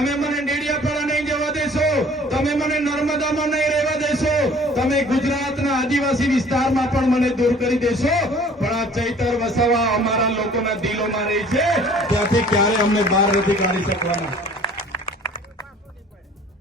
તમે મને ડેડિયાપાડા નહીં જવા દેશો, તમે મને નર્મદામાં નહીં રહેવા દેશો, તમે ગુજરાતના આદિવાસી વિસ્તારમાં પણ મને દૂર કરી દેશો, પણ આ ચૈતર વસાવા અમારા લોકોના દિલોમાં રહી છે, ત્યાંથી ક્યારે અમને બહાર નથી કાઢી શકવાના.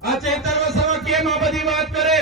આ ચૈતર વસાવા કેમ આ બધી વાત કરે?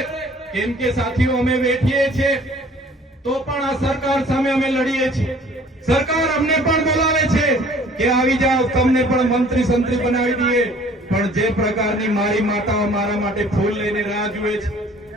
કેમ કે સાથીઓ અમે બેઠીએ છીએ તો પણ આ સરકાર સામે અમે લડીએ છીએ. સરકાર અમને પણ બોલાવે છે કે આવી જાઓ, તમને પણ મંત્રી સંત્રી બનાવી દઈએ, પણ જે પ્રકારની મારી માતાઓ મારા માટે ફૂલ લઈને રાહ જુએ છે,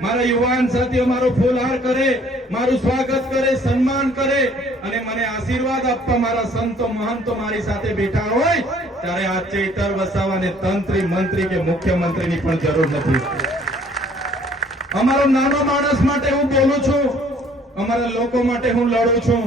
મારા યુવાન સાથીઓ મારો ફૂલહાર કરે, મારું સ્વાગત કરે, સન્માન કરે અને મને આશીર્વાદ આપવા મારા સંતો મહંતો મારી સાથે બેઠા હોય, ત્યારે આ ચૈતર વસાવાને તંત્રી મંત્રી કે મુખ્યમંત્રીની પણ જરૂર નથી. અમારો નાનો માણસ માટે હું બોલું છું, અમારા લોકો માટે હું લડું છું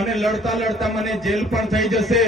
અને લડતા લડતા મને જેલ પણ થઈ જશે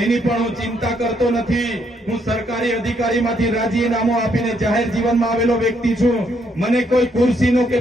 એની પણ હું ચિંતા કરતો નથી. હું સરકારી અધિકારીમાંથી રાજીનામું આપીને જાહેર જીવનમાં આવેલો વ્યક્તિ છું. મને કોઈ ખુરશીનો કે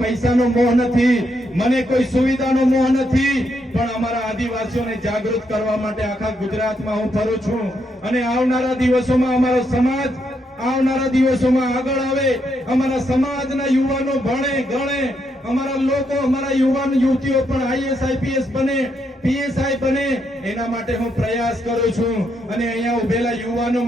પૈસાનો મોહ નથી, મને કોઈ સુવિધાનો મોહ નથી, પણ અમારા આદિવાસીઓને જાગૃત કરવા માટે આખા ગુજરાતમાં હું ફરું છું અને આવનારા દિવસોમાં અમારો સમાજ આવનારા દિવસોમાં આગળ આવે, અમારા સમાજના યુવાનો ભણે ગણે, અમારા લોકો અમારા યુવાન યુવતીઓ પણ આઈએસ આઈપીએસ બને, પીએસઆઈ બને, એના માટે હું પ્રયાસ કરું છું. અને અહીંયા ઉભેલા યુવાનો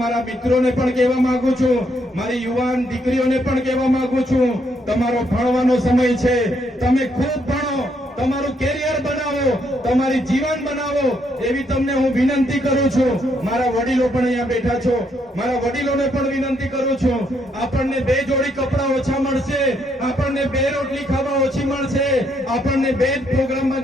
મારા મિત્રોને પણ કહેવા માંગુ છું, મારી યુવાન દીકરીઓને પણ કહેવા માંગુ છું, તમારો ભણવાનો સમય છે, તમે ખૂબ ભણો, તમારું કેરિયર બનાવો, તમારી જીવન બનાવો, એવી તમને હું વિનંતી કરું છું. મારા વડીલો પણ અહીંયા બેઠા છો, મારા વડીલોને પણ વિનંતી કરું છું, આપણને 2 જોડી કપડાં ઓછા મળશે, આપણને 2 રોટલી ખાવા ઓછી મળશે, આપણને 2 પ્રોગ્રામમાં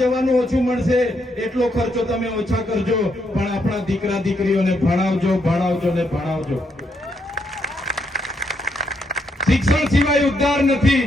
જવાનું ઓછું મળશે, એટલો ખર્ચો તમે ઓછા કરજો, પણ આપણા દીકરા દીકરીઓને ભણાવજો, ભણાવજો ને ભણાવજો. શિક્ષણ સિવાય ઉદ્ધાર નથી.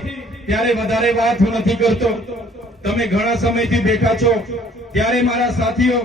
ત્યારે વધારે વાત હું નથી કરતો. તમે ઘણા સમયથી બેઠા છો, ત્યારે મારા સાથીઓ,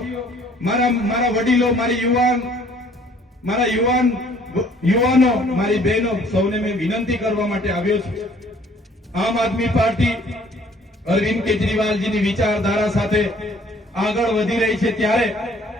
મારા વડીલો, મારા યુવાનો, મારી બહેનો, સૌને મેં વિનંતી કરવા માટે આવ્યો છું. આમ આદમી પાર્ટી અરવિંદ કેજરીવાલજીની વિચારધારા સાથે આગળ વધી રહી છે, ત્યારે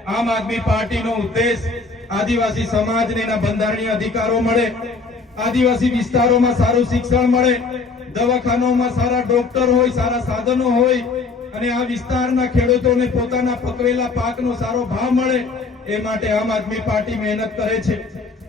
આમ આદમી પાર્ટીનો ઉદ્દેશ આદિવાસી સમાજને એના બંધારણીય અધિકારો મળે, આદિવાસી વિસ્તારોમાં સારું શિક્ષણ મળે, દવાખાનાઓમાં સારા ડોક્ટર હોય, સારા સાધનો હોય અને આ વિસ્તારના ખેડૂતોને પોતાના પકવેલા પાકનો સારો ભાવ મળે, એ માટે આમ આદમી પાર્ટી મહેનત કરે છે.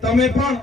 તમે પણ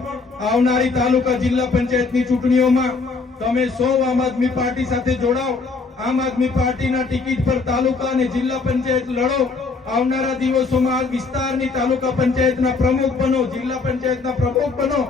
આવનારી તાલુકા જિલ્લા પંચાયતની ચૂંટણીઓમાં તમે સૌ આમ આદમી પાર્ટી સાથે જોડાઓ, આમ આદમી પાર્ટીના ટિકિટ પર તાલુકા અને જિલ્લા પંચાયત લડો. આવનારા દિવસોમાં આ વિસ્તારની તાલુકા પંચાયતના પ્રમુખ બનો, જિલ્લા પંચાયતના પ્રમુખ બનો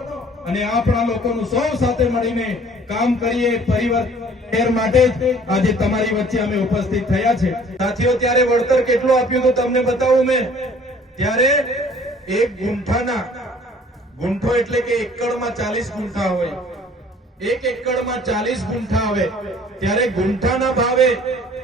અને આપણા લોકોનું સૌ સાથે મળીને કામ કરીએ. પરિવર્તન માટે જ આજે તમારી વચ્ચે અમે ઉપસ્થિત થયા છે. સાથીઓ, ત્યારે વળતર કેટલું આપ્યું તો તમને બતાવું મેં. ત્યારે 1 ગુંઠાના, ગુંઠો એટલે કે એકડમાં 40 ગુંઠા હોય, 1 એકડમાં 40 ગુંઠા આવે, ત્યારે ગુંઠાના ભાવે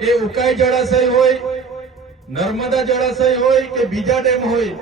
એ ઉકાઈ જળાશય હોય, નર્મદા જળાશય હોય કે બીજા ડેમ હોય,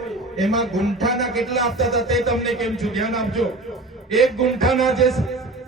એમાં ગુંઠાના કેટલા આપતા હતા તે તમને કેમ છું, ધ્યાન આપજો. 1 ગુંઠાના જે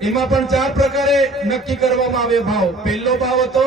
એમાં પણ 4 પ્રકારે નક્કી કરવામાં આવે ભાવ. પહેલો ભાવ હતો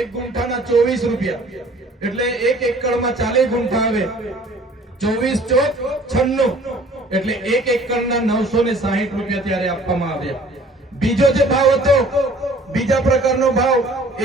1 ગુંઠાના 24 રૂપિયા, એટલે 1 એકડમાં 40 ગુંઠા આવે, 24 ચોક 96, એટલે 1 એકડના 960 રૂપિયા ત્યારે આપવામાં આવ્યા. બીજો જે ભાવ હતો, બીજા પ્રકારનો ભાવ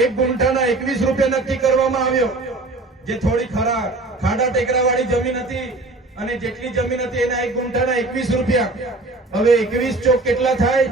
1 ગુંઠાના 21 રૂપિયા નક્કી કરવામાં આવ્યો, જે થોડી ખાડા ટેકરા વાળી જમીન હતી અને જેટલી જમીન હતી એના 1 ગુંઠાના 21 રૂપિયા. હવે 21 ચોક કેટલા થાય?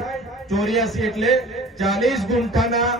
84, એટલે 40 ગુંઠાના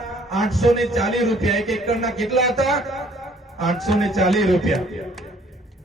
840 રૂપિયા. 1 એકડના કેટલા હતા? 840 રૂપિયા.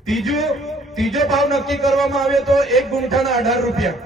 ત્રીજો ભાવ નક્કી કરવામાં આવ્યો તો 1 ગુંઠાના 18 રૂપિયા.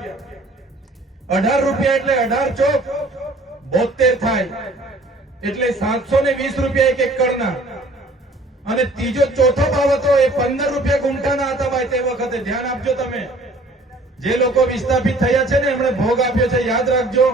18 રૂપિયા એટલે 18 ચોક 72 થાય, એટલે 720 રૂપિયા 1 એકડના. અને ચોથો ભાવ હતો એ 15 રૂપિયા ગુંઠાના હતા. ભાઈ, તે વખતે ધ્યાન આપજો. તમે જે લોકો વિસ્થાપિત થયા છે ને, એમણે ભોગ આપ્યો છે, યાદ રાખજો.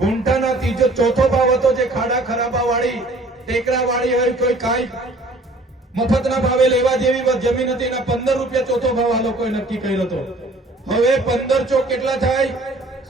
ગુંઠાના ચોથો ભાવ હતો, જે ખાડા ખરાબા વાળી, ટેકરા વાળી હોય, કોઈ કાંઈ મફતના ભાવે લેવા જેવી જમીન હતી, એના 15 રૂપિયા ચોથો ભાવ આ લોકોએ નક્કી કર્યો હતો. હવે 15 ચોક કેટલા થાય?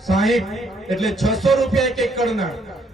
60, એટલે 600 રૂપિયા 1 એકડના.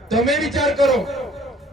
તમે વિચાર કરો,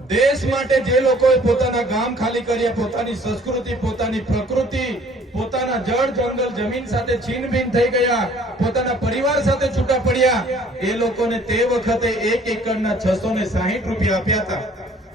દેશ માટે જે લોકોએ પોતાના ગામ ખાલી કર્યા, પોતાની સંસ્કૃતિ, પોતાની પ્રકૃતિ, પોતાના જળ જંગલ જમીન સાથે છીનભીન થઈ ગયા, પોતાના પરિવાર સાથે છૂટા પડ્યા, એ લોકોને તે વખતે 1 એકડના 660 રૂપિયા આપ્યા હતા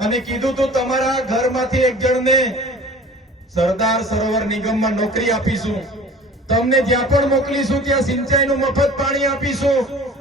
અને કીધું તું તમારા ઘરમાંથી એક જણને સરદાર સરોવર નિગમમાં નોકરી આપીશું, તમને જ્યાં પણ મોકલીશું ત્યાં સિંચાઈનું મફત પાણી આપીશું,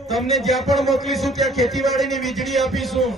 તમને જ્યાં પણ મોકલીશું ત્યાં ખેતીવાડીની વીજળી આપીશું.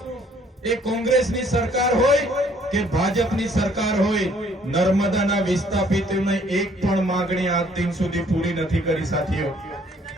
એ કોંગ્રેસની સરકાર હોય કે ભાજપની સરકાર હોય, નર્મદાના વિસ્થાપિતોને એક પણ માંગણી આજ દિન સુધી પૂરી નથી કરી સાથીઓ.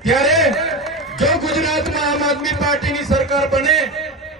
ત્યારે જો ગુજરાતમાં આમ આદમી પાર્ટીની સરકાર બને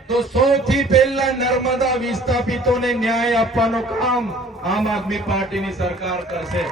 તો સૌથી પહેલા નર્મદા વિસ્થાપિતોને ન્યાય આપવાનું કામ આમ આદમી પાર્ટીની સરકાર કરશે.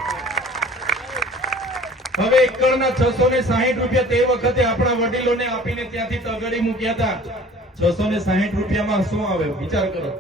હવે એકડના 660 રૂપિયા તે વખતે આપણા વડીલોને આપીને ત્યાંથી તગડી મૂક્યા હતા. 660 રૂપિયામાં શું આવે વિચાર કરો.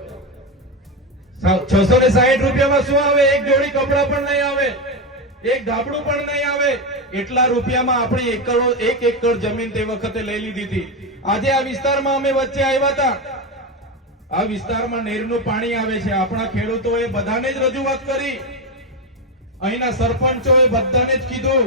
660 રૂપિયામાં શું આવે? એક જોડી કપડા પણ નહીં આવે, એક ધાબળું પણ નહીં આવે. એટલા રૂપિયામાં આપણી 1 એકડ જમીન તે વખતે લઈ લીધી હતી. આજે આ વિસ્તારમાં અમે વચ્ચે આવ્યા હતા, આ વિસ્તારમાં નહેરનું પાણી આવે છે. આપણા ખેડૂતોએ બધાને જ રજૂઆત કરી, અહીંના સરપંચોએ બધાને જ કીધું,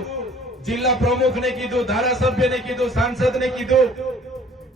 જિલ્લા પ્રમુખને કીધું, ધારાસભ્યને કીધું, સાંસદને કીધું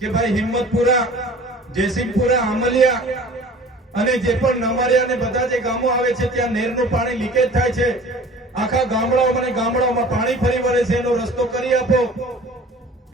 કે ભાઈ હિંમતપુરા, જયસિંહપુરા, આમલિયા અને જે પણ નમારિયા ને બધા જે ગામો આવે છે ત્યાં નહેરનું પાણી લીકેજ થાય છે. આખા ગામડાઓમાં પાણી ફરી વળે છે, એનો રસ્તો કરી આપો.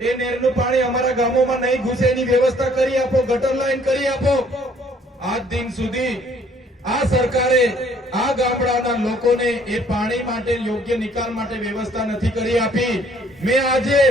એ નહેરનું પાણી અમારા ગામોમાં નહીં ઘૂસે એની વ્યવસ્થા કરી આપો, ગટર લાઈન કરી આપો. આજ દિન સુધી આ સરકારે આ ગામડાના લોકોને એ પાણી માટે યોગ્ય નિકાલ માટે વ્યવસ્થા નથી કરી આપી. મેં આજે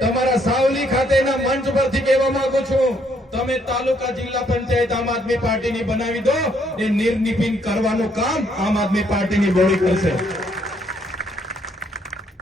તમારા સાવલી ખાતેના મંચ પરથી કહેવા માંગુ છું, તમે તાલુકા જિલ્લા પંચાયત આમ આદમી પાર્ટીની બનાવી દો, એ નિર્નિપિન કરવાનું કામ આમ આદમી પાર્ટીની બોડી કરશે.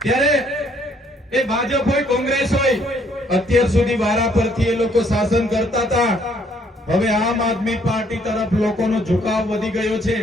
ત્યારે એ ભાજપ હોય કોંગ્રેસ હોય, અત્યાર સુધી વારા પરથી એ લોકો શાસન કરતા હતા. હવે આમ આદમી પાર્ટી તરફ લોકોનો ઝુકાવ વધી ગયો છે.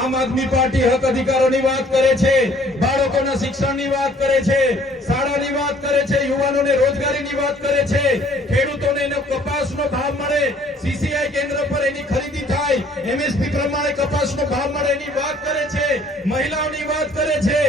આમ આદમી પાર્ટી હક અધિકારોની વાત કરે છે, બાળકોના શિક્ષણની વાત કરે છે, શાળાની વાત કરે છે, યુવાનોને રોજગારીની વાત કરે છે, ખેડૂતોને એનો કપાસનો ભાવ મળે, સીસીઆઈ કેન્દ્ર પર એની ખરીદી થાય, એમએસપી પ્રમાણે કપાસનો ભાવ મળે એની વાત કરે છે, મહિલાઓની વાત કરે છે,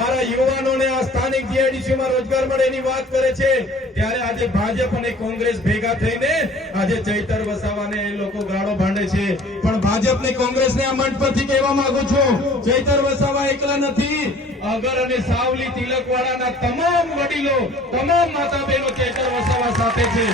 મારા યુવાનોને આ સ્થાનિક જીઆઈડીસીમાં રોજગાર મળે એની વાત કરે છે. ત્યારે આજે ભાજપ અને કોંગ્રેસ ભેગા થઈને આજે ચૈતર વસાવાને એ લોકો ગાળો ભાંડે છે. પણ ભાજપ ને કોંગ્રેસને આ મંચ પરથી કહેવા માંગુ છું, ચૈતર વસાવા એકલા નથી. અગર અને સાવલી તિલકવાડાના તમામ વડીલો, તમામ માતા બહેનો ચૈતર વસાવા સાથે છે.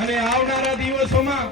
અને આવનારા દિવસોમાં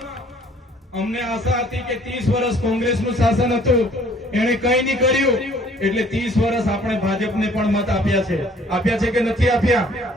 અમને આશા હતી કે 30 વર્ષ કોંગ્રેસનું શાસન હતું, એને કંઈ નહીં કર્યું, એટલે 30 વર્ષ આપણે ભાજપને પણ મત આપ્યા છે કે નથી આપ્યા?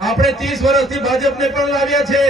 આપણે 30 વર્ષથી ભાજપને પણ લાવ્યા છે.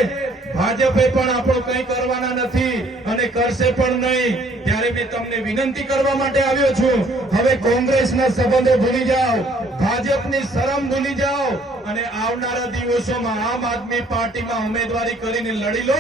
ભાજપે પણ આપણો કંઈ કરવાના નથી અને કરશે પણ નહીં. ત્યારે મેં તમને વિનંતી કરવા માટે આવ્યો છું, હવે કોંગ્રેસના સંબંધો ભૂલી જાઓ, ભાજપની શરમ ભૂલી જાઓ અને આવનારા દિવસોમાં આમ આદમી પાર્ટીમાં ઉમેદવારી કરીને લડી લો,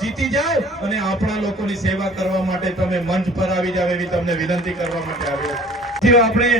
જીતી જાઓ અને આપણા લોકોની સેવા કરવા માટે તમે મંચ પર આવી જાવ એવી તમને વિનંતી કરવા માટે આવ્યો. આપણે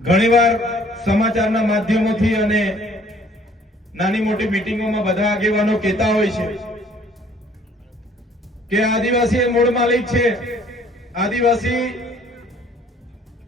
ઘણીવાર સમાચારના માધ્યમોથી અને નાની મોટી મીટિંગોમાં બધા આગેવાનો કહેતા હોય છે કે આદિવાસી એ મૂળ માલિક છે, આદિવાસી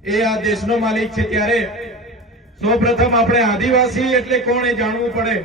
એ આ દેશનો માલિક છે. ત્યારે સૌપ્રથમ આપણે આદિવાસી એટલે કોણ એ જાણવું પડે.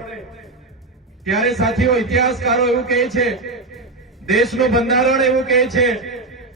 ત્યારે સાથીઓ, ઇતિહાસકારો એવું કહે છે, દેશનું બંધારણ એવું કહે છે,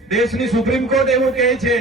દેશની સુપ્રીમ કોર્ટ એવું કહે છે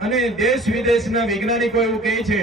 અને દેશ વિદેશના વૈજ્ઞાનિકો એવું કહે છે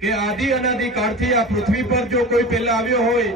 કે આદિ અનાદિ કાળથી આ પૃથ્વી પર જો કોઈ પહેલા આવ્યો હોય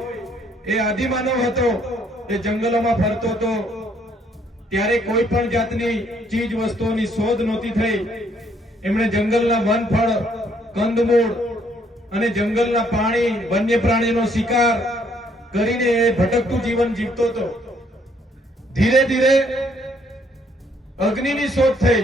એ આદિમાનવ હતો. એ જંગલોમાં ફરતો હતો, ત્યારે કોઈ પણ જાતની ચીજ વસ્તુઓની શોધ નહોતી થઈ. એમણે જંગલના વનફળ, કંદમૂળ અને જંગલના પાણી, વન્ય પ્રાણીનો શિકાર કરીને એ ભટકતું જીવન જીવતો હતો. ધીરે ધીરે અગ્નિની શોધ થઈ.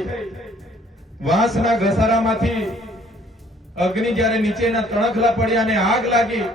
વાંસના ઘસારામાંથી અગ્નિ જયારે નીચેના તણખલા પડ્યા અને આગ લાગી,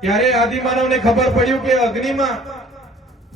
ત્યારે આદિમાનવને ખબર પડ્યું કે અગ્નિમાં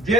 જે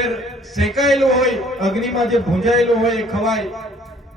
શેકાયેલું હોય, અગ્નિમાં જે ભૂંજાયેલું હોય એ ખવાય.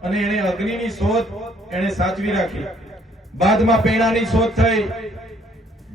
અને એને અગ્નિની શોધ એને સાચવી રાખી. બાદમાં પેણાની શોધ થઈ,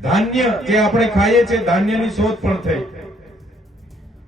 ધાન્ય જે આપણે ખાઈએ છીએ ધાન્યની શોધ પણ થઈ.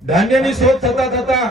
ધાન્યની શોધ થતા થતા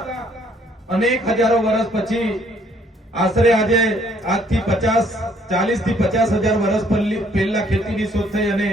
અનેક હજારો વર્ષ પછી આશરે આજે આજથી 40 થી 50,000 વર્ષ પહેલા ખેતીની શોધ થઈ અને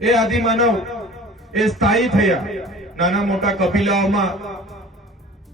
એ આદિમાનવ એ સ્થાયી થયા. નાના મોટા કબીલાઓમાં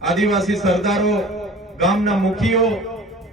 આદિવાસી સરદારો, ગામના મુખીઓ,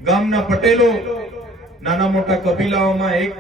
ગામના પટેલો નાના મોટા કબીલાઓમાં એક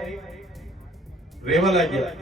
રહેવા લાગ્યા.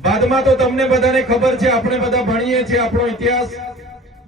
બાદમાં તો તમને બધાને ખબર છે, આપણે બધા ભણીએ છીએ, આપણો ઇતિહાસ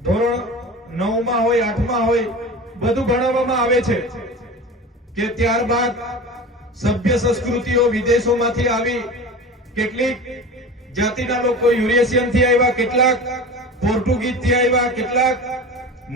ધોરણ 9 માં હોય, 8 માં હોય, બધું ભણાવવામાં આવે છે કે ત્યારબાદ સભ્ય સંસ્કૃતિઓ વિદેશોમાંથી આવી. કેટલીક જાતિના લોકો યુરેશિયન થી આવ્યા, કેટલાક પોર્ટુગીઝ થી આવ્યા, કેટલાક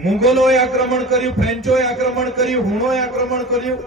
મુગલોએ આક્રમણ કર્યું, ફ્રેન્ચોએ આક્રમણ કર્યું, હુણોએ આક્રમણ કર્યું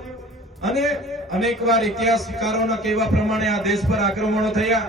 અને અનેકવાર ઇતિહાસકારોના કહેવા પ્રમાણે આ દેશ પર આક્રમણો થયા.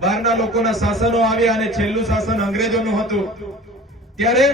બહારના લોકોના શાસનો આવ્યા અને છેલ્લું શાસન અંગ્રેજોનું હતું. ત્યારે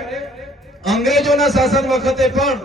અંગ્રેજોના શાસન વખતે પણ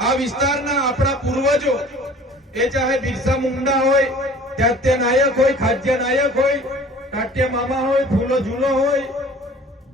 આ વિસ્તારના આપણા પૂર્વજો, એ ચાહે બિરસા મુંડા હોય, ત્યાત્ય નાયક હોય, ખાદ્ય નાયક હોય, ટાટ્ય મામા હોય, ફૂલો ઝૂલો હોય,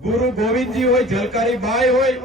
ગુરુ ગોવિંદજી હોય, ઝલકારી બાઈ હોય,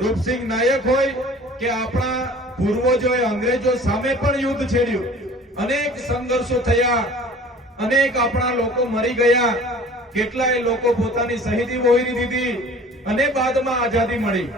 રૂપસિંહ નાયક હોય, કે આપણા પૂર્વજોએ અંગ્રેજો સામે પણ યુદ્ધ છેડ્યું. અનેક સંઘર્ષો થયા, અનેક આપણા લોકો મરી ગયા, કેટલાય લોકો પોતાની શહીદી વહોરી દીધી અને બાદમાં આઝાદી મળી.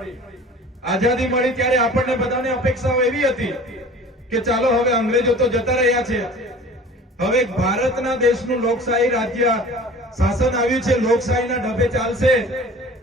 આઝાદી મળી ત્યારે આપણને બધાને અપેક્ષાઓ એવી હતી કે ચાલો હવે અંગ્રેજો તો જતા રહ્યા છે, હવે ભારતના દેશનું લોકશાહી રાજ્ય શાસન આવ્યું છે, લોકશાહીના ઢબે ચાલશે,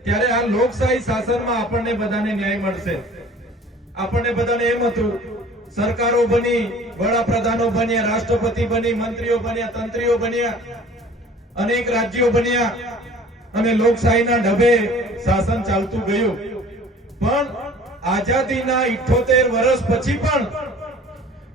ત્યારે આ લોકશાહી શાસનમાં આપણને બધાને ન્યાય મળશે. આપણને બધાને એમ હતું, સરકારો બની, વડાપ્રધાનો બન્યા, રાષ્ટ્રપતિ બની, મંત્રીઓ બન્યા, તંત્રીઓ બન્યા, અનેક રાજ્યો બન્યા અને લોકશાહીના ઢબે શાસન ચાલતું ગયું. પણ આઝાદીના 78 વર્ષ પછી પણ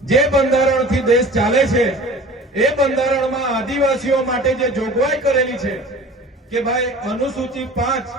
જે બંધારણથી દેશ ચાલે છે, એ બંધારણમાં આદિવાસીઓ માટે જે જોગવાઈ કરેલી છે કે ભાઈ અનુસૂચિ 5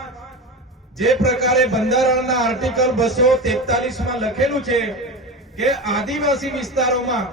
જે પ્રકારે બંધારણના આર્ટિકલ 243 માં લખેલું છે કે આદિવાસી વિસ્તારોમાં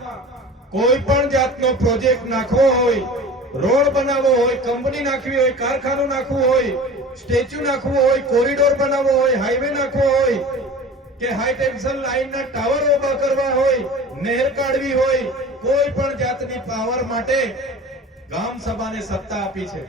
કોઈ પણ જાતનો પ્રોજેક્ટ નાખવો હોય, રોડ બનાવવો હોય, કંપની નાખવી હોય, કારખાનું નાખવું હોય, સ્ટેચ્યુ નાખવું હોય, કોરિડોર બનાવવો હોય, હાઈવે નાખવો હોય કે હાઈ ટેન્શન લાઈનના ટાવર ઉભા કરવા હોય, નહેર કાઢવી હોય, કોઈ પણ જાતની પાવર માટે ગામ સભાને સત્તા આપી છે.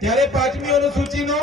ત્યારે 5મી અનુસૂચિનો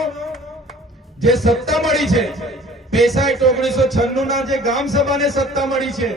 જે સત્તા મળી છે, પેસા એક્ટ 1996 ના જે ગામ સભાને સત્તા મળી છે,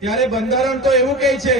ત્યારે બંધારણ તો એવું કહે છે,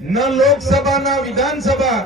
ન લોકસભા ના વિધાનસભા,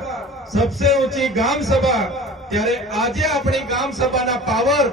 સબસે ઊંચી ગામ સભા. ત્યારે આજે આપણી ગામ સભાના પાવર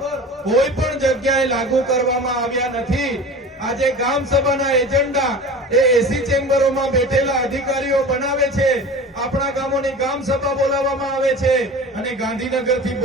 કોઈ પણ જગ્યાએ લાગુ કરવામાં આવ્યા નથી. આજે ગામ સભાના એજન્ડા એ એસી ચેમ્બરોમાં બેઠેલા અધિકારીઓ બનાવે છે. આપણા ગામોની ગામ સભા બોલાવવામાં આવે છે અને ગાંધીનગરથી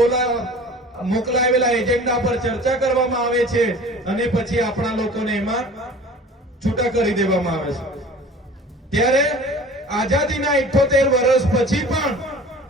મોકલાવેલા એજન્ડા પર ચર્ચા કરવામાં આવે છે અને પછી આપણા લોકોને એમાં છૂટા કરી દેવામાં આવે છે. ત્યારે આઝાદીના 78 વર્ષ પછી પણ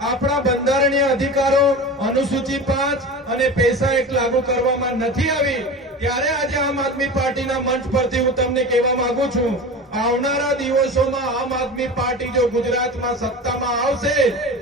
આપણા બંધારણીય અધિકારો અનુસૂચિ 5 અને પેસા એક્ટ લાગુ કરવામાં નથી આવી. ત્યારે આજે આમ આદમી પાર્ટીના મંચ પરથી હું તમને કહેવા માંગુ છું, આવનારા દિવસોમાં આમ આદમી પાર્ટી જો ગુજરાતમાં સત્તામાં આવશે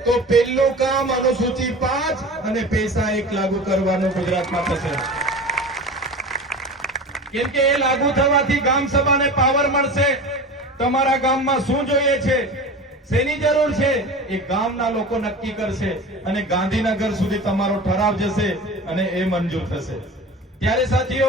તો પહેલું કામ અનુસૂચિ 5 અને પેસા એક્ટ લાગુ કરવાનું ગુજરાતમાં થશે. કેમ કે એ લાગુ થવાથી ગામ સભાને પાવર મળશે. તમારા ગામમાં શું જોઈએ છે, શેની જરૂર છે, એ ગામના લોકો નક્કી કરશે અને ગાંધીનગર સુધી તમારો ઠરાવ જશે અને એ મંજૂર થશે. ત્યારે સાથીઓ,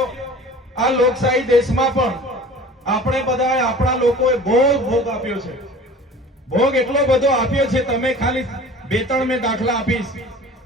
આ લોકશાહી દેશમાં પણ આપણે બધાએ આપણા લોકોએ ભોગ આપ્યો છે. ભોગ એટલો બધો આપ્યો છે, તમે ખાલી 2-3 મેં દાખલા આપીશ.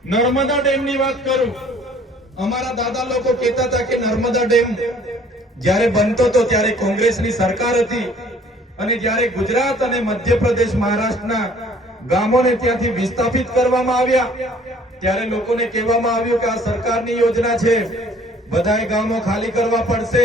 નર્મદા ડેમની વાત કરું. અમારા દાદા લોકો કહેતા હતા કે નર્મદા ડેમ જ્યારે બનતો હતો ત્યારે કોંગ્રેસની સરકાર હતી અને જ્યારે ગુજરાત અને મધ્યપ્રદેશ, મહારાષ્ટ્રના ગામોને ત્યાંથી વિસ્થાપિત કરવામાં આવ્યા ત્યારે લોકોને કહેવામાં આવ્યું કે આ સરકારની યોજના છે, બધાએ ગામો ખાલી કરવા પડશે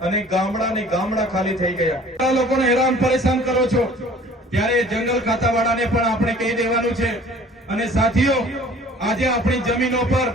અને ગામડા ખાલી થઈ ગયા. લોકોને હેરાન પરેશાન કરો છો, ત્યારે જંગલ ખાતાવાળાને પણ આપણે કહી દેવાનું છે. અને સાથીઓ, આજે આપણી જમીનો પર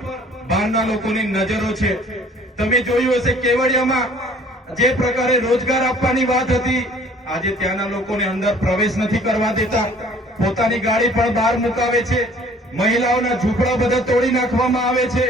બહારના લોકોની નજરો છે. તમે જોયું હશે કેવડિયામાં જે પ્રકારે રોજગાર આપવાની વાત હતી, આજે ત્યાંના લોકોને અંદર પ્રવેશ નથી કરવા દેતા, પોતાની ગાડી પણ બહાર મુકાવે છે. મહિલાઓના ઝૂંપડા બધા તોડી નાખવામાં આવે છે.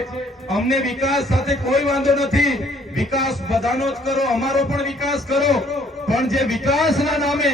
અમને વિકાસ સાથે કોઈ વાંધો નથી, વિકાસ બધાનો જ કરો, અમારો પણ વિકાસ કરો, પણ જે વિકાસના નામે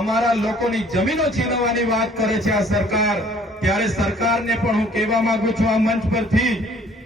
અમારા લોકોની જમીનો છીનવવાની વાત કરે છે આ સરકાર, ત્યારે સરકારને પણ હું કહેવા માંગુ છું આ મંચ પરથી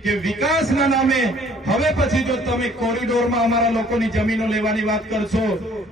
કે વિકાસના નામે હવે પછી જો તમે કોરિડોરમાં અમારા લોકોની જમીનો લેવાની વાત કરશો,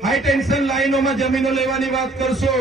હાઈ ટેન્શન લાઈનોમાં જમીનો લેવાની વાત કરશો,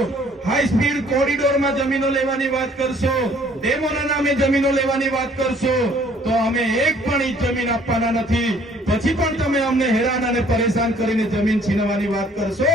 હાઈ સ્પીડ કોરિડોરમાં જમીનો લેવાની વાત કરશો, ડેમોના નામે જમીનો લેવાની વાત કરશો, તો અમે એક પણ ઇંચ જમીન આપવાના નથી. પછી પણ તમે અમને હેરાન અને પરેશાન કરીને જમીન છીનવવાની વાત કરશો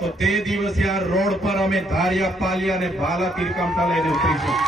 તો તે દિવસે આ રોડ પર અમે ધારિયા, પાલિયા અને ભાલા તીરકામઠા લઈને ઉતરીશું.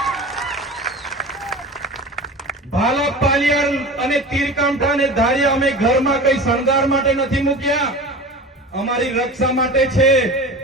ભાલા, પાલિયા અને તીરકામઠા અને ધારિયા અમે ઘરમાં કઈ શણગાર માટે નથી મૂક્યા, અમારી રક્ષા માટે છે.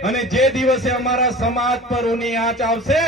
અને જે દિવસે અમારા સમાજ પર ઊની આંચ આવશે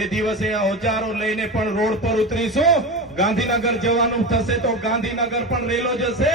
એ દિવસે આ ઓજારો લઈને પણ રોડ પર ઉતરીશું. ગાંધીનગર જવાનું થશે તો ગાંધીનગર પણ રેલો જશે,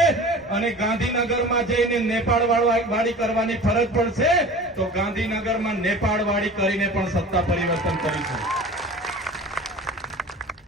અને ગાંધીનગરમાં જઈને નેપાળ વાળી કરવાની ફરજ પડશે તો ગાંધીનગરમાં નેપાળ વાળી કરીને પણ સત્તા પરિવર્તન કરીશું.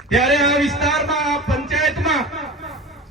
ત્યારે આ વિસ્તારમાં, આ પંચાયતમાં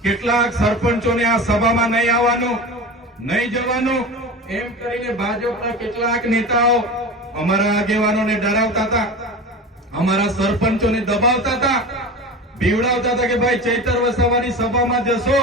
કેટલાક સરપંચોને આ સભામાં નહીં આવવાનું, નહીં જવાનું એમ કરીને ભાજપના કેટલાક નેતાઓ અમારા આગેવાનોને ડરાવતા હતા, અમારા સરપંચોને દબાવતા હતા, બીવડાવતા હતા કે ભાઈ ચૈતર વસાવાની સભામાં જશો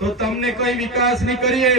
તો તમને કઈ વિકાસ નહીં કરીએ,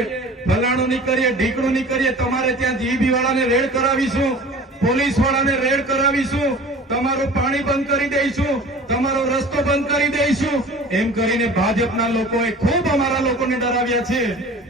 ફલાણું નહીં કરીએ, ઢીકણું નહીં કરીએ, તમારે ત્યાં જીબી વાળાને રેડ કરાવીશું, પોલીસ વાળાને રેડ કરાવીશું, તમારું પાણી બંધ કરી દઈશું, તમારો રસ્તો બંધ કરી દઈશું, એમ કરીને ભાજપના લોકોએ ખૂબ અમારા લોકોને ડરાવ્યા છે.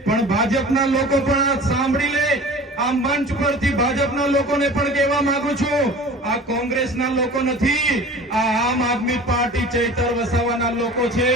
પણ ભાજપના લોકો પણ આ સાંભળી લે, આ મંચ પરથી ભાજપના લોકોને પણ કહેવા માંગુ છું, આ કોંગ્રેસના લોકો નથી, આ આમ આદમી પાર્ટી ચૈતર વસાવાના લોકો છે.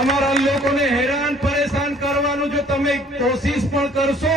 અમારા લોકોને હેરાન પરેશાન કરવાનું જો તમે કોશિશ પણ કરશો,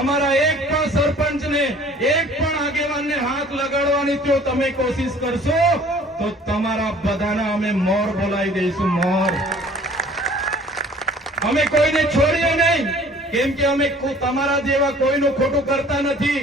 અમારા એક પણ સરપંચને, એક પણ આગેવાનને હાથ લગાડવાની જો તમે કોશિશ કરશો તો તમારા બધાના અમે મોર બોલાવી દઈશું, મોર. અમે કોઈને છોડીએ નહીં, કેમ કે અમે તમારા જેવા કોઈનું ખોટું કરતા નથી,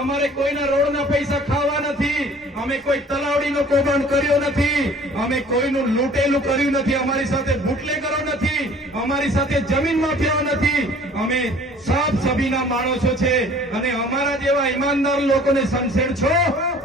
અમારે કોઈના રોડના પૈસા ખાવા નથી, અમે કોઈ તલાવડીનો કૌભાંડ કર્યો નથી, અમે કોઈનું લૂંટેલું કર્યું નથી, અમારી સાથે બુટલેગરો નથી, અમારી સાથે જમીન માફિયાઓ નથી, અમે સાફ સભીના માણસો છે. અને અમારા જેવા ઈમાનદાર લોકોને સંસેડશો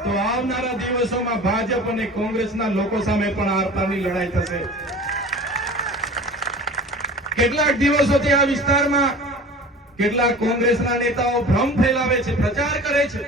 તો આવનારા દિવસોમાં ભાજપ અને કોંગ્રેસના લોકો સામે પણ આરપારની લડાઈ થશે. કેટલાક દિવસોથી આ વિસ્તારમાં કેટલાક કોંગ્રેસના નેતાઓ ભ્રમ ફેલાવે છે, પ્રચાર કરે છે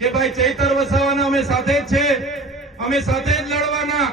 કે ભાઈ ચૈતર વસાવાના અમે સાથે જ છે, અમે સાથે જ લડવાના.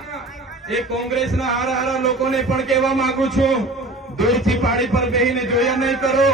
એ કોંગ્રેસના હારા લોકોને પણ કહેવા માંગુ છું, દૂરથી પાડી પર બેસીને જોયા નહીં કરો,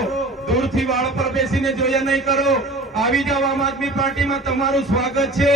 દૂરથી વાળ પર બેસીને જોયા નહીં કરો, આવી જાવ આમ આદમી પાર્ટીમાં, તમારું સ્વાગત છે.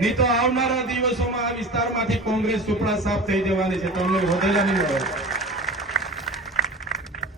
નહીં તો આવનારા દિવસોમાં આ વિસ્તારમાંથી કોંગ્રેસ સુપડા સાફ થઈ જવાની છે, તમને વધેલા નહીં મળે.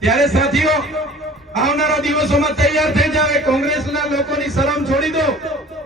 ત્યારે સાથીઓ, આવનારા દિવસોમાં તૈયાર થઈ જાવ. કોંગ્રેસના લોકોની શરમ છોડી દો,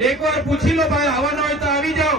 એકવાર પૂછી લો ભાઈ આવવાના હોય તો આવી જાઓ,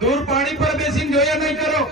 દૂર પાણી પર બેસીને જોયા નહીં કરો.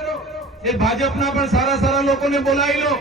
એ ભાજપના પણ સારા લોકોને બોલાવી લો,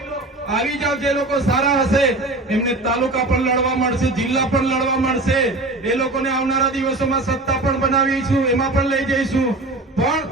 આવી જાઓ. જે લોકો સારા હશે એમને તાલુકા પણ લડવા મળશે, જિલ્લા પણ લડવા મળશે, એ લોકોને આવનારા દિવસોમાં સત્તા પણ બનાવીશું, એમાં પણ લઈ જઈશું. પણ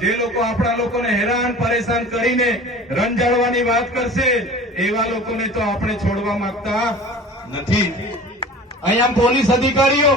જે લોકો આપણા લોકોને હેરાન પરેશાન કરીને રંજાડવાની વાત કરશે એવા લોકોને તો આપણે છોડવા માંગતા નથી. અહીંયા પોલીસ અધિકારીઓ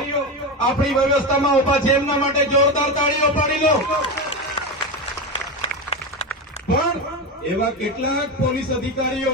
આપણી વ્યવસ્થામાં ઉભા છે, એમના માટે જોરદાર તાળીઓ પાડી લો. પણ એવા કેટલાક પોલીસ અધિકારીઓ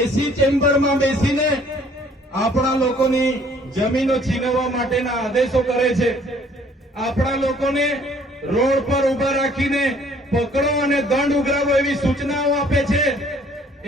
એસી ચેમ્બરમાં બેસીને આપણા લોકોની જમીનો છીનવવા માટેના આદેશો કરે છે, આપણા લોકોને રોડ પર ઉભા રાખીને પકડો અને દંડ ઉઘરાવો એવી સૂચનાઓ આપે છે.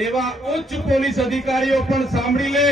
એવા ઉચ્ચ પોલીસ અધિકારીઓ પણ સાંભળી લે,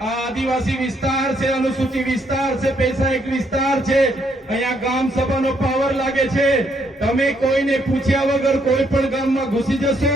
આ આદિવાસી વિસ્તાર છે, અનુસૂચિત વિસ્તાર છે, પૈસા એક વિસ્તાર છે, અહીંયા ગામ સભાનો પાવર લાગે છે. તમે કોઈને પૂછ્યા વગર કોઈ પણ ગામમાં ઘૂસી જશો,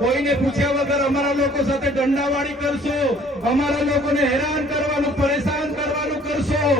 કોઈને પૂછ્યા વગર અમારા લોકો સાથે દંડાવાળી કરશો, અમારા લોકોને હેરાન કરવાનું, પરેશાન કરવાનું કરશો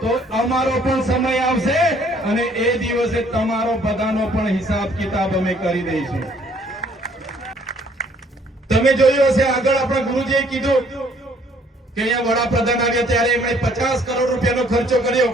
તો અમારો પણ સમય આવશે અને એ દિવસે તમારો બધાનો પણ હિસાબ કિતાબ અમે કરી દઈશું. તમે જોયું હશે આગળ આપણા ગુરુજીએ કીધું કે અહીંયા વડાપ્રધાન આવ્યા ત્યારે એમણે 50 કરોડ રૂપિયાનો ખર્ચો કર્યો.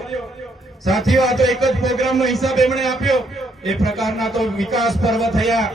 સાથીઓ, આ તો એક જ પ્રોગ્રામનો હિસાબ એમણે આપ્યો. એ પ્રકારના તો વિકાસ પર્વ થયા,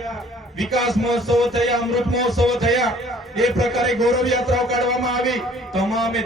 વિકાસ મહોત્સવો થયા, અમૃત મહોત્સવો થયા, એ પ્રકારે ગૌરવ યાત્રાઓ કાઢવામાં આવી.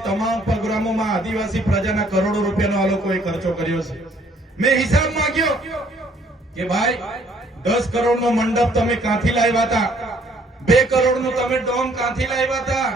તમામ પ્રોગ્રામોમાં આદિવાસી પ્રજાના કરોડો રૂપિયાનો આ લોકોએ ખર્ચો કર્યો છે. મેં હિસાબ માંગ્યો કે ભાઈ 10 કરોડનો મંડપ તમે ક્યાંથી લાવ્યા હતા, 2 કરોડનું તમે ડોમ ક્યાંથી લાવ્યા હતા,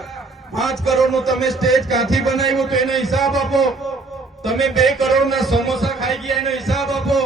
5 કરોડનું તમે સ્ટેજ ક્યાંથી બનાવ્યું, તો એનો હિસાબ આપો. તમે 2 કરોડના સમોસા ખાઈ ગયા, એનો હિસાબ આપો.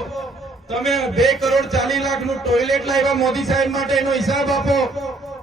તમે 2 કરોડ 40 લાખનું ટોયલેટ લાવ્યા મોદી સાહેબ માટે, એનો હિસાબ આપો.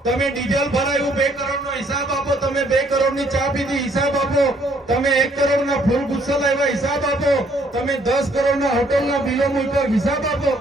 તમે ડીઝલ ભરાયું 2 કરોડનો હિસાબ આપો. તમે 2 કરોડની ચા પીધી, હિસાબ આપો. તમે 1 કરોડના ફૂલ ગુસ્સા લાવ્યા, હિસાબ આપો. તમે 10 કરોડના હોટલના બિલો મૂક્યા, હિસાબ આપો.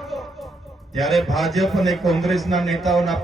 ત્યારે ભાજપ અને કોંગ્રેસના નેતાઓના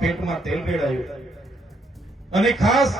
પેટમાં તેલ રેડાયું અને ખાસ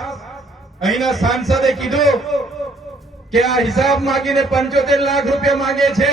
અહીંના સાંસદે કીધું કે આ હિસાબ માંગીને 75 લાખ રૂપિયા માંગે છે.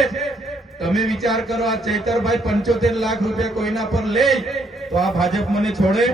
તમે વિચાર કરો, આ ચૈતરભાઈ 75 લાખ રૂપિયા કોઈના પર લે તો આ ભાજપ મને છોડે?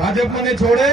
ભાજપ મને છોડે?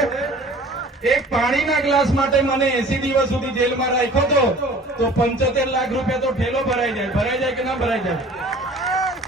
એક પાણીના ગ્લાસ માટે મને 80 દિવસ સુધી જેલમાં રાખ્યો તો 75 લાખ રૂપિયા તો ઠેલો ભરાઈ જાય કે ના ભરાઈ જાય?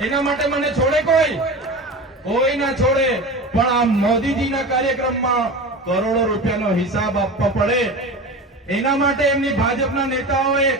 એના માટે મને છોડે કોઈ ના છોડે. પણ આ મોદીજીના કાર્યક્રમમાં કરોડો રૂપિયાનો હિસાબ આપવો પડે, એના માટે એમની ભાજપના નેતાઓએ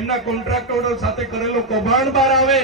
એમના કોન્ટ્રાક્ટરો સાથે કરેલો કૌભાંડ બહાર આવે,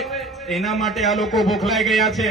એના માટે આ લોકો બોખલાઈ ગયા છે.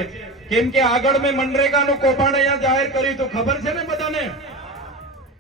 કેમ કે આગળ મેં મનરેગાનું કૌભાંડ અહીંયા જાહેર કર્યું તો ખબર છે ને બધાને.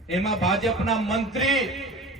એમાં ભાજપના મંત્રી,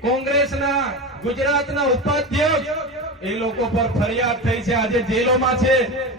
કોંગ્રેસના ગુજરાતના ઉપાધ્યક્ષ, એ લોકો પર ફરિયાદ થઈ છે, આજે જેલોમાં છે.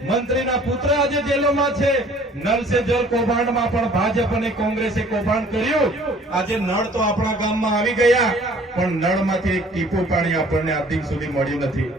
મંત્રીના પુત્ર આજે જેલોમાં છે. નળ સે જલ કૌભાંડમાં પણ ભાજપ અને કોંગ્રેસે કૌભાંડ કર્યું. આજે નળ તો આપણા ગામમાં આવી ગયા, પણ નળમાંથી એક ટીપું પાણી આપણને આજ દિન સુધી મળ્યું નથી.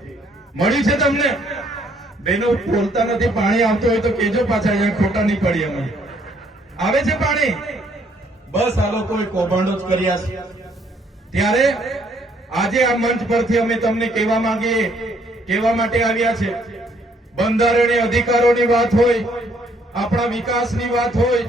મળ્યું છે તમને? બેનો બોલતા નથી. પાણી આવતું હોય તો કેજો પાછા, અહીંયા ખોટા નહીં પડી. અમે આવે છે પાણી? બસ આ લોકોએ કૌભાંડો જ કર્યા છે. ત્યારે આજે આ મંચ પરથી અમે તમને કહેવા માટે આવ્યા છે, બંધારણીય અધિકારોની વાત હોય, આપણા વિકાસની વાત હોય,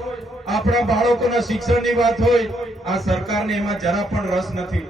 આપણા બાળકોના શિક્ષણની વાત હોય, આ સરકારને એમાં જરા પણ રસ નથી.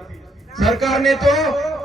સરકારને તો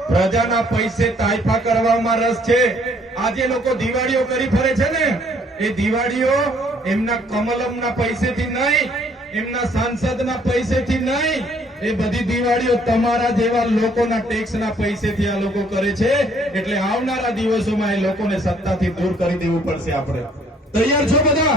પ્રજાના પૈસે તાઇફા કરવામાં રસ છે. આજે લોકો દિવાળીઓ કરી ફરે છે ને, એ દિવાળીઓ એમના કમલમના પૈસેથી નહીં, એમના સાંસદના પૈસેથી નહીં, એ બધી દિવાળીઓ તમારા જેવા લોકોના ટેક્સના પૈસેથી આ લોકો કરે છે. એટલે આવનારા દિવસોમાં એ લોકોને સત્તાથી દૂર કરી દેવું પડશે. આપણે તૈયાર છો બધા?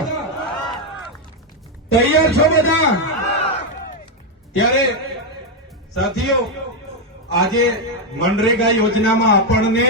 તૈયાર છો બધા? ત્યારે સાથીઓ, આજે મનરેગા યોજનામાં આપણને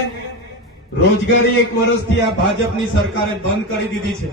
રોજગારી 1 વર્ષથી આ ભાજપની સરકારે બંધ કરી દીધી છે.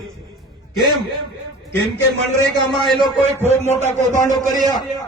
કેમ કે મનરેગામાં એ લોકોએ ખૂબ મોટા કૌભાંડો કર્યા.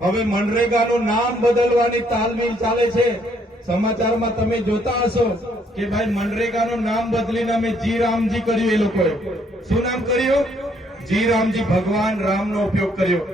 હવે મનરેગાનું નામ બદલવાની તાલમીલ ચાલે છે. સમાચારમાં તમે જોતા હશો કે ભાઈ મનરેગાનું નામ બદલીને અમે જી રામજી કર્યું. એ લોકોએ શું નામ કર્યું? જી રામજી. ભગવાન રામનો ઉપયોગ કર્યો.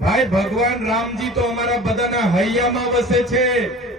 ભાઈ ભગવાન રામજી તો અમારા બધાના હૈયામાં વસે છે.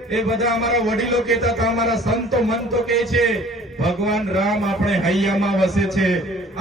એ બધા અમારા વડીલો કહેતા હતા, અમારા સંતો મંતો કહે છે ભગવાન રામ આપણે હૈયામાં વસે છે.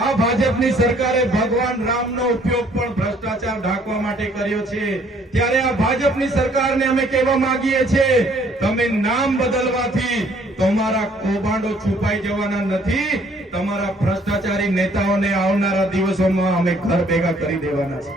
આ ભાજપની સરકારે ભગવાન રામનો ઉપયોગ પણ ભ્રષ્ટાચાર ઢાંકવા માટે કર્યો છે. ત્યારે આ ભાજપની સરકારને અમે કહેવા માંગીએ છીએ, તમે નામ બદલવાથી તમારા કૌભાંડો છુપાઈ જવાના નથી. તમારા ભ્રષ્ટાચારી નેતાઓને આવનારા દિવસોમાં અમે ઘર ભેગા કરી દેવાના છે.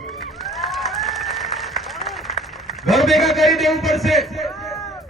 ઘર ભેગા કરી દેવું પડશે.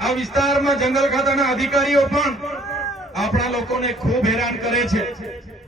આ વિસ્તારમાં જંગલ ખાતાના અધિકારીઓ પણ આપણા લોકોને ખૂબ હેરાન કરે છે.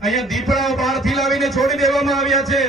અહીંયા દીપડાઓ બહારથી લાવીને છોડી દેવામાં આવ્યા છે.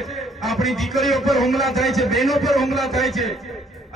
આપણી દીકરીઓ પર હુમલા થાય છે, બહેનો પર હુમલા થાય છે.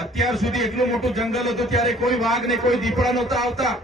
અત્યાર સુધી એટલું મોટું જંગલ હતું ત્યારે કોઈ વાઘ ને કોઈ દીપડા નહોતા આવતા.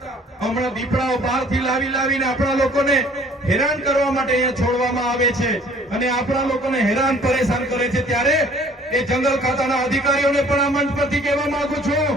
હમણાં દીપડાઓ બહારથી લાવીને આપણા લોકોને હેરાન કરવા માટે અહીંયા છોડવામાં આવે છે અને આપણા લોકોને હેરાન પરેશાન કરે છે. ત્યારે એ જંગલ ખાતાના અધિકારીઓને પણ આ મંચ પરથી કહેવા માંગુ છું,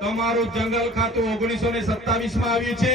તમારું જંગલ ખાતું 1927માં આવ્યું છે.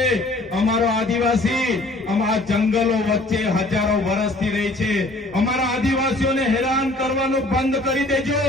અમારો આદિવાસી અમારા જંગલો વચ્ચે હજારો વર્ષથી રહે છે. અમારા આદિવાસીઓને હેરાન કરવાનું બંધ કરી દેજો,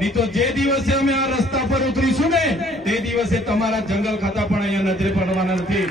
નહીં તો જે દિવસે અમે આ રસ્તા પર ઉતરીશું ને તે દિવસે તમારા જંગલ ખાતા પણ અહીંયા નજરે પડવાના નથી.